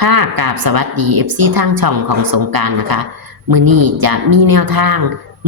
ค่ะกราบสวัสดีFCทางช่องของสงกรานต์นะคะมื้อนี้จะมีแนวทาง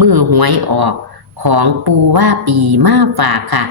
มื้อหวยออกของปูว่าปีมาฝากค่ะ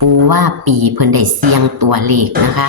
ปูว่าปีเพิ่นได้เสี่ยงตัวเลขนะคะ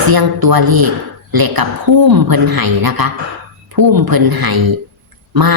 เสี่ยงตัวเลขและกับภูมิเพิ่นให้นะคะภูมิเพิ่นให้มา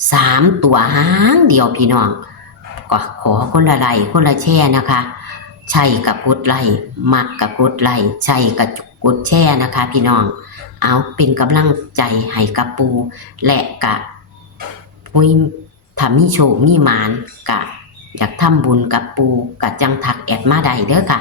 3 ตัวหางเดียวพี่น้องก็ขอคนละไลค์คนละแชร์นะคะใช่กับกดไลค์มักกับกดไลค์ใช่กับกดแชร์นะคะพี่น้องเอาเป็นกำลังใจให้กับปูและกะปุ้ยถ้ามีโชคมีหมานกะอยากทำบุญกับปูกะจังทักแอดมาได้เด้อค่ะ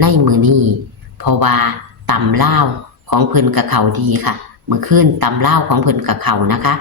ในมื้อนี้เพราะว่าตำลาวของเพิ่นกับเขาดีค่ะมื้อคืนตำลาวของเพิ่นกับเขานะคะ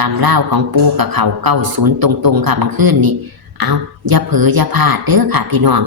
ตำลาวของปูกับเขา90ตรงๆค่ะมื้อคืนนี้เอาอย่าเผลออย่าพลาดเด้อค่ะพี่น้อง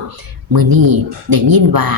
มื้อนี้ได้ยินว่า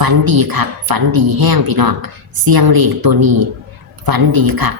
ฝันดีคักฝันดีแห้งพี่น้องเสียงเลขตัวนี้ฝันดีคัก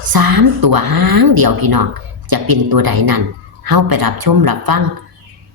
3 ตัวหางเดียวพี่น้องจะเป็นตัวใดนั้นเฮาไปรับชมรับฟัง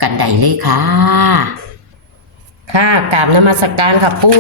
กันได้เลยค่ะค่ะกราบนมัสการค่ะปู่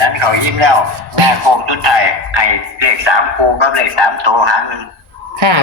ฉันเขายิ้มแล้วแม่โคงตุ้นไทยให้เลข3คูกับเลข3ตัวหางหนึ่งค่ะ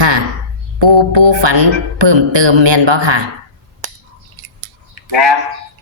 ค่ะปู่ฝันเพิ่มเติมแม่นบ่ค่ะแม่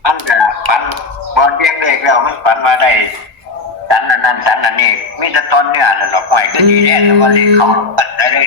มันก็ฝันบอลเรียกเลขแล้วมันฝันมาได้สันนั้นสันนั้นนี่มีแต่ตอนเนื้อแล้วหรอกหอยก็ดีแน่แล้วก็เลขเขาตัดได้เลย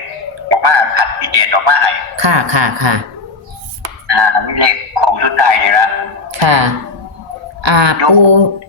ออกมาขัดพิเศษออกมาให้ค่ะมีเลขโคงตุ้นไทยนี่ละค่ะ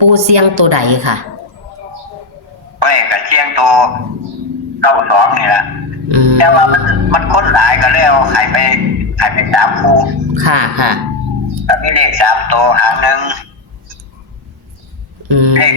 ปูเสียงตัวใดค่ะไว้กับเชียงโต92นี่ละแต่ว่ามันค้นหลายก็แล้วขายไป3คูค่ะแล้วมีเลข3ตัวหางหนึ่งเลข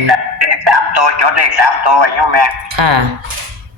3ตัวจดเลข3ตัวไว้ยังแม่ค่ะ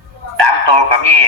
3ตัวก็มี192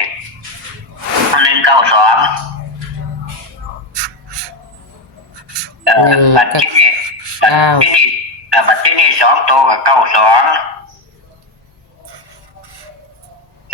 บัตรที่นี่บัตรที่นี่2ตัวกับ92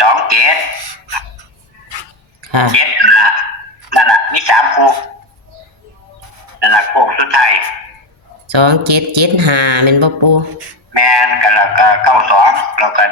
27ค่ะนั่นแหละมี3คู่นั่นแหละคู่สุดท้าย2775แม่นบ่ปู่แมนกับแล้วก็92แล้วก็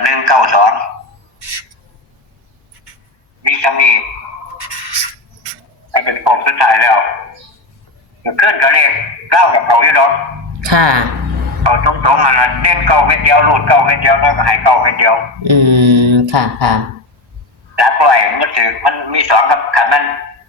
192มีคำนี้เป็นคู่สุดท้ายแล้วขึ้นก็เรียกเก้ากับเขาอยู่ดอกค่ะเอาตรงๆอะไรเล่นเก้าเม็ดเดียวรูดเก้าเม็ดเดียวแล้วก็หายเก้าเม็ดเดียวค่ะจัดปล่อยมันมี2กับขั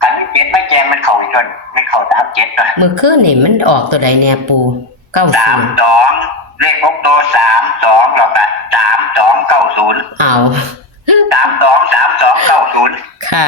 นที่7ไม่แจงมันเข่าอีกคนไม่เข่า37นะมื้อคืนนี่มันออกตัวใดแน่ปู่32เลข6ตัว32แล้วก็3290เอา329290ค่ะ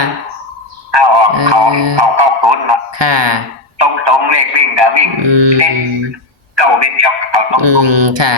เอาออกเขา90เนาะค่ะตรงเลขวิ่งก็วิ่งเล่นเก้าเม็ดเดียวเขาตรงค่ะ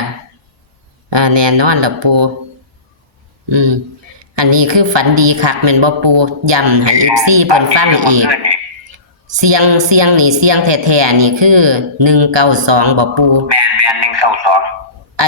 แน่นอนล่ะปู่อันนี้คือฝันดีคักแม่นบ่ปู่ย้ำให้ FC เพิ่นฟังอีกเสียงนี่เสียงแท้ๆนี่คือ192บ่ปู่แม่น192ไอ้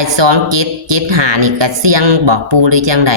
2775นี่ก็เสียงบอกปู่หรือจังได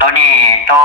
ตัวนี้ตัว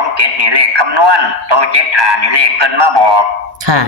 27นี่เลขคำนวณตัว75นี่เลขเพิ่นมาบอกค่ะ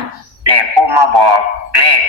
เลขผู้มาบอกเลข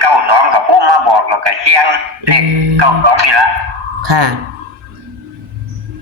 192กับผู้มาบอกแล้วก็เสียงเลข92นี่ละค่ะ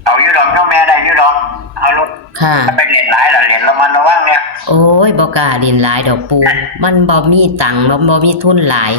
เอาอยู่ดอกน้องแม่ได้อยู่ดอกเอาลูกค่ะถ้าเป็นเหรียญหลายล่ะเหรียญระวังเนี่ยโอ้ยบ่กล้าเรียนหลายดอกปูมันบ่มีตังค์บ่มีทุนหลาย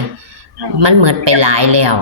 มันเหมือนไปหลายแล้ว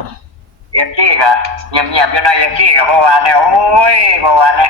เรียนที่ก็เงียบๆอยู่หน่อยเรียนที่ก็บ่ว่าแนวโอ้ยบ่ว่าแน่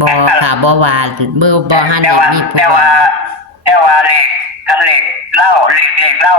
บ่ค่ะบ่ว่าบ่หันมีผู้แต่ว่าเลขเล่า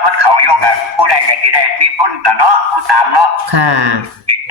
มันเข้าอยู่กับผู้ใดก็สิได้มีทุนแต่เนาะผู้ตามเนาะค่ะ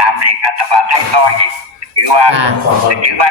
ตามเลขรัฐบาลไทยต่ออีกถือว่า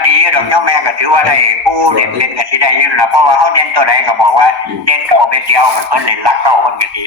ดีดอกเจ้าแม่ก็ถือว่าได้ผู้เรียนก็สิได้อยู่ล่ะเพราะว่าเฮาเรียนตัวใดก็บอกว่าเรียนเก่าเม็ดเดียวมันเพิ่นเรียนรักเก่าเพิ่นก็สิ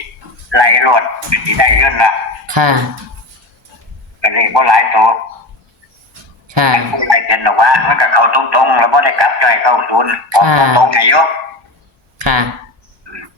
ไหลรวดก็สิได้อยู่ล่ะค่ะก็เลยบ่หลายโตค่ะไม่เป็นหรอกว่ามันก็เข้าตรงๆแล้วบ่ได้กลับใจเข้าศูนย์ออกตรงๆให้อยู่ค่ะ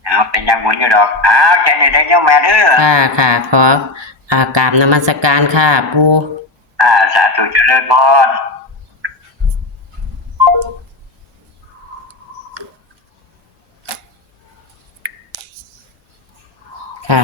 เอาเป็นยังบุญอยู่ดอกแค่นี้ได้เจ้าแม่เด้อค่ะขอกราบนมัสการค่ะปู่สาธุเจริญพรค่ะ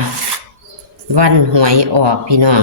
วันหวยออกพี่น้อง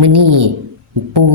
มื้อนี้ปู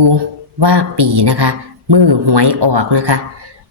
ว่าปีนะคะมือหวยออกนะคะ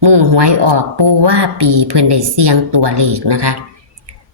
มือหวยออกปูว่าปีเพิ่นได้เสี่ยงตัวเลขนะคะ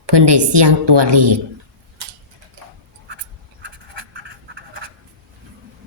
เพิ่นได้เสี่ยงตัวเลข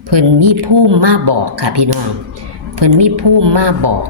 เพิ่นมีภูมิมาบอกค่ะพี่น้องเพิ่นมีภูมิมาบอก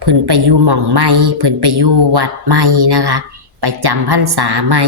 เพิ่นไปอยู่หม่องใหม่เพิ่นไปอยู่วัดใหม่นะคะไปจำพรรษาใหม่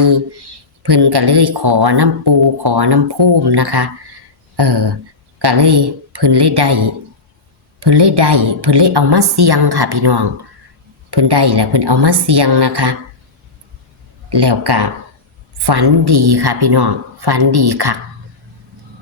เพิ่นก็เลยขอน้ำปูขอน้ำภูมินะคะก็เลยเพิ่นเลยได้เพิ่นเลยเอามาเสี่ยงค่ะพี่น้องเพิ่นได้แล้วเพิ่นเอามาเสี่ยงนะคะแล้วก็ฝันดีค่ะพี่น้องฝันดีค่ะ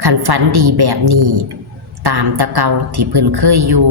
คันฝันดีแบบนี้ตามตะเกาที่เพิ่นเคยอยู่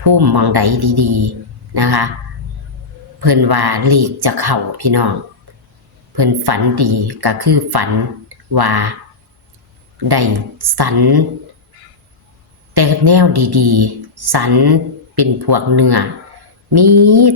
ภูมิหม่องใดดีๆนะคะเพิ่นว่าเลขจะเข้าพี่น้องเพิ่นฝันดีก็คือฝันว่าได้สันแต่แนวดีๆสันเป็นพวกเนื้อมี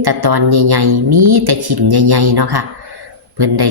แต่ตอนใหญ่ๆมีแต่ชิ้นใหญ่ๆเนาะค่ะเพิ่นได้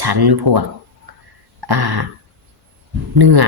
ฉันพวกเนื้อ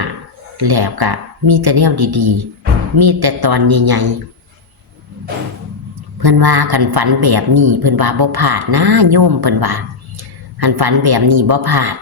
แล้วก็มีแต่แนวดีๆมีแต่ตอนใหญ่ๆเพิ่นว่าคันฝันแบบนี้เพิ่นว่าบ่พลาดนะโยมเพิ่นว่าคันฝันแบบนี้บ่พลาด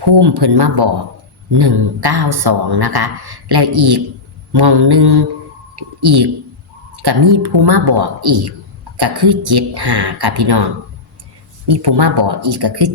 ภูมิเพิ่นมาบอก192นะคะแล้วอีกมองหนึ่งอีกก็มีผู้มาบอกอีกก็คือ75ค่ะพี่น้องมีผู้มาบอกอีกก็คือ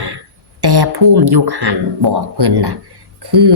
75แต่ภูมิยุคหันบอกเพิ่นน่ะคือ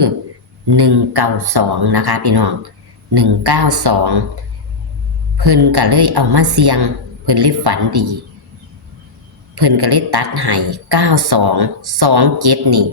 192นะคะพี่น้อง192เพิ่นก็เลยเอามาเสี่ยงเพิ่นเลยฝันดีเพิ่นก็เลยตัดให้9227นี่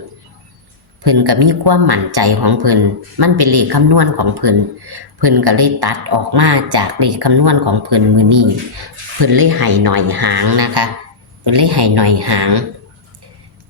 เพิ่นก็มีความมั่นใจของเพิ่นมันเป็นเลขคำนวณของเพิ่นก็เลยตัดออกมาจากเลขคำนวณของเพิ่นมื้อนี้เพิ่นเลยให้หน่อยหางนะคะเพิ่นเลยให้หน่อยหาง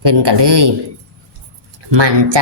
เพิ่นก็เลยมั่นใจ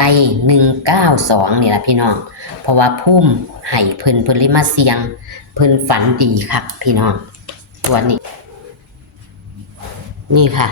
192นี่ล่ะพี่น้องเพราะว่าภูมิให้เพิ่นเลยมาเสี่ยงเพิ่นฝันดีคักพี่น้องตัวนี้นี่ค่ะ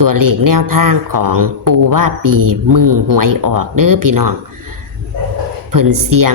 ตัวเลขแนวทางของปูว่าปีมือหวยออกเด้อพี่น้องเพิ่นเสียง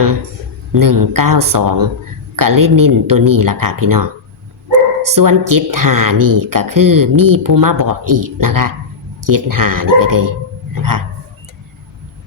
192ก็เลยนิ่นตัวนี้ล่ะค่ะพี่น้องส่วน75นี่ก็คือมีผู้มาบอกอีกนะคะ75นี่ก็เลยนะคะ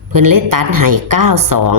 เพิ่นเลยตัดให้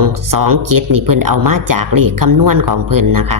9227นี่เพิ่นเอามาจากเลขคำนวณของเพิ่นนะคะ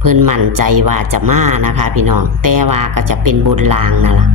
เพิ่นมั่นใจว่าจะมานะคะพี่น้องแต่ว่าก็จะเป็นบนรางนั่นล่ะ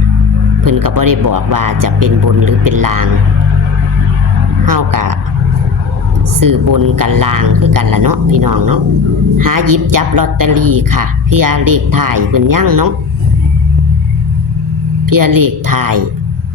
เพิ่นก็บ่ได้บอกว่าจะเป็นบนหรือเป็นลางเฮาก็ซื้อบนกันลางคือกันล่ะเนาะพี่น้องเนาะหาหยิบจับลอตเตอรี่ค่ะเพื่อเลขถ่ายเพิ่นยังเนาะเพื่อเลขถ่าย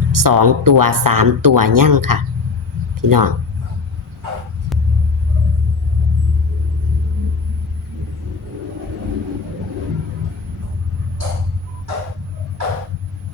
2ตัว3ตัวยังค่ะพี่น้อง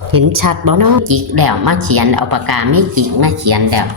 เห็นชัดบ่เนาะจิกแล้วมาเขียนเอาปากกาไม่จิกมาเขียนแล้ว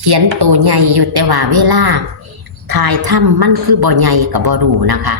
เขียนตัวใหญ่อยู่แต่ว่าเวลาถ่ายถ้ำมันคือบ่ใหญ่กับบ่รู้นะคะ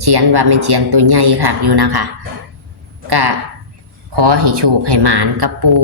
เขียนว่ามันเขียนตัวใหญ่ค่ะอยู่นะคะก็ขอให้โชคให้หมานกับปู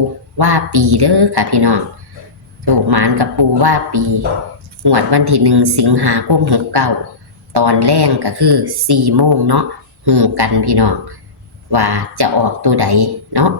ว่าปีเด้อค่ะพี่น้องโชคหมานกับปูว่าปีงวดวันที่1 สิงหาคม69ตอนแรงก็คือ4 โมงเนาะหูกันพี่น้องว่าจะออกตัวใดเนาะ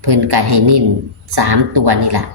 เพิ่นก็ให้นิ่น3ตัวนี่ล่ะ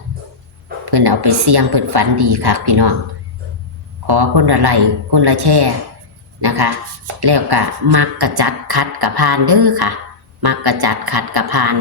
เพิ่นเอาไปเสี่ยงเพิ่นฝันดีค่ะพี่น้องขอคนละไลค์คนละแชร์นะคะแล้วก็มักกระจัดคัดกระพานเด้อค่ะมักกระจัดขัดกระพาน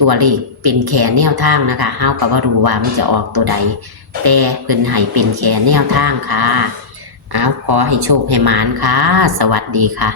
ตัวเลขเป็นแค่แนวทางนะคะเฮาก็บ่รู้ว่ามันจะออกตัวใดแต่เพิ่นให้เป็นแค่แนวทางค่ะเอาขอให้โชคให้หมานค่ะสวัสดีค่ะ